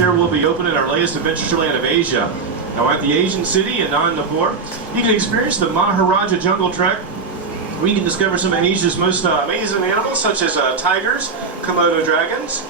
year we'll be opening our latest Adventureland of Asia. Now at the Asian city in Nagpur, you can experience the Maharaja Jungle Trek. We can discover some of Asia's most amazing animals such as tigers, Komodo dragons,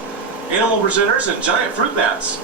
animal presenters, and giant fruit bats.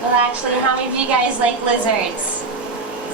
Well, actually, how many of you guys like lizards?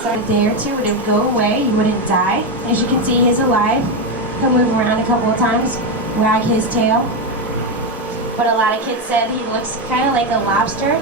So a day or two, it would go away, he wouldn't die. As you can see, he's alive. He'll move around a couple of times, wag his tail. But a lot of kids said he looks kind of like a lobster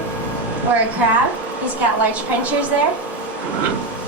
or a crab. He's got large pinchers there.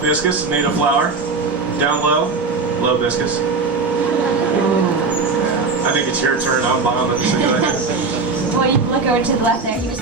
Viscus, native flower. Down low, low viscus. I think it's your turn. I'm bombing. Well, you look over to the left there. He was